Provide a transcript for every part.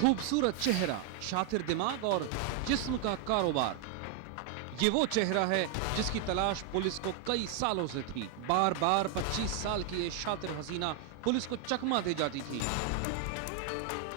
खूबसूरत चेहरा, शातिर दिमाग और जिस्म का कारोबार, ये वो चेहरा है जिसकी तलाश पुलिस को कई सालों से थी। बार बार 25 साल की ये शातिर हसीना पुलिस को चकमा दे जाती थी,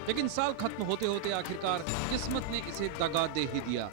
लेकिन साल खत्म होते होते आखिरकार किस्मत ने इसे दगा दे ही दिया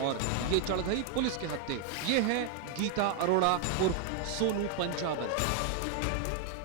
और ये चढ़ गई पुलिस के हत्थे। ये है गीता अरोड़ा उर्फ सोनू पंजाबन।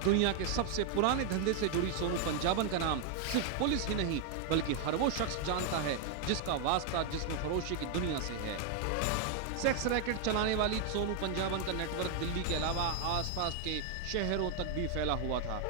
दुनिया के सबसे पुराने धंधे से जुड़ी सोनू पंजाबन का नाम सिर्फ पुलिस ही नहीं बल्कि हर वो शख्स जानता है जिसका वास्ता जिस्म फरोशी की दुनिया से है। सेक्स रैकेट चलाने वाली सोनू पंजाबन का नेटवर्क दिल्ली के अलावा आसपास के शहरों तक भी फैला हुआ था।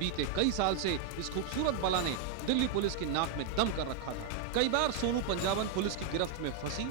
बीते कई साल से इस खूबसूरत बला ने दिल्ली पुलिस की नाक में दम कर रखा था। कई बार सोनू पंजाबन पुलिस की गिरफ्त में फंसी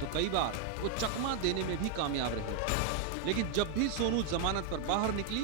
तो कई बार वो चकमा देने में भी कामयाब रही, लेकिन जब भी सोनू जमानत पर बाहर निकली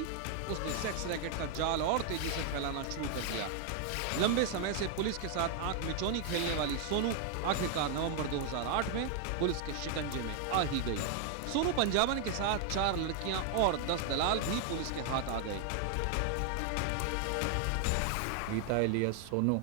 उसने सेक्स रैकेट का जाल और तेजी से फैलाना शुरू कर दिया। लंबे समय से पुलिस के साथ आंख मिचौनी खेलने वाली सोनू आखिरकार नवंबर 2008 में पुलिस के शिकंजे में आ ही गई। सोनू पंजाबन के साथ 4 लड़कियां और 10 दलाल भी पुलिस के हाथ आ गए। गीता एलियस सोनू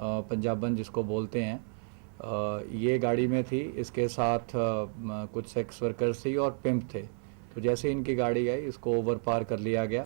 पंजाबन जिसको बोलते हैं, ये गाड़ी में थी, इसके साथ कुछ सेक्स वर्कर्स थी और पिम्प थे। तो जैसे इनकी गाड़ी आई इसको ओवर पार कर लिया गया।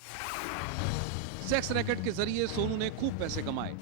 सेक्स रैकेट के जरिए सोनू ने खूब पैसे कमाए।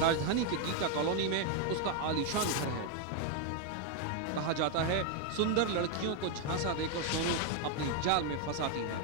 राजधानी के गीता कॉलोनी में उसका आलीशान घर है। कहा जाता है सुंदर लड़कियों को झांसा देकर सोनू अपनी जाल में फंसाती है।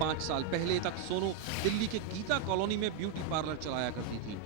5 साल पहले तक सोनू दिल्ली के गीता कॉलोनी में ब्यूटी पार्लर चलाया करती थी।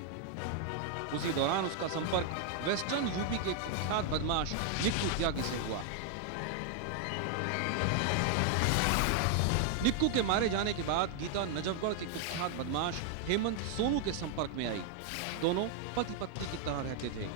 उसी दौरान उसका संपर्क वेस्टर्न यूपी के कुख्यात बदमाश निक्कू त्यागी से हुआ। निक्कू के मारे जाने के बाद गीता नजफगढ़ के कुख्यात बदमाश हेमंत सोनू के संपर्क में आई। दोनों पति पत्नी की तरह रहते थे।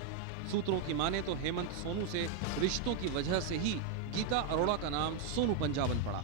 सूत्रों की माने तो हेमंत सोनू से रिश्तों की वजह से ही गीता अरोड़ा का नाम सोनू पंजाबन पड़ा।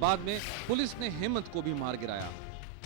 बाद में पुलिस ने हेमंत को भी मार गिराया।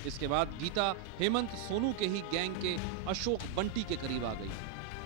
इसके बाद गीता हेमंत सोनू के ही गैंग के अशोक बंटी के करीब आ गई।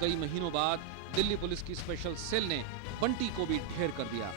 कई महीनों बाद दिल्ली पुलिस की स्पेशल सेल ने बंटी को भी ढेर कर दिया।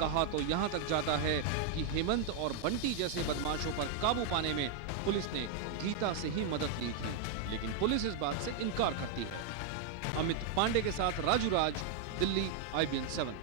कहा तो यहाँ तक जाता है कि हेमंत और बंटी जैसे बदमाशों पर काबू पाने में पुलिस ने गीता से ही मदद ली थी, लेकिन पुलिस इस बात से इनकार करती है। अमित पांडे के साथ राजू राज, दिल्ली, IBN 7।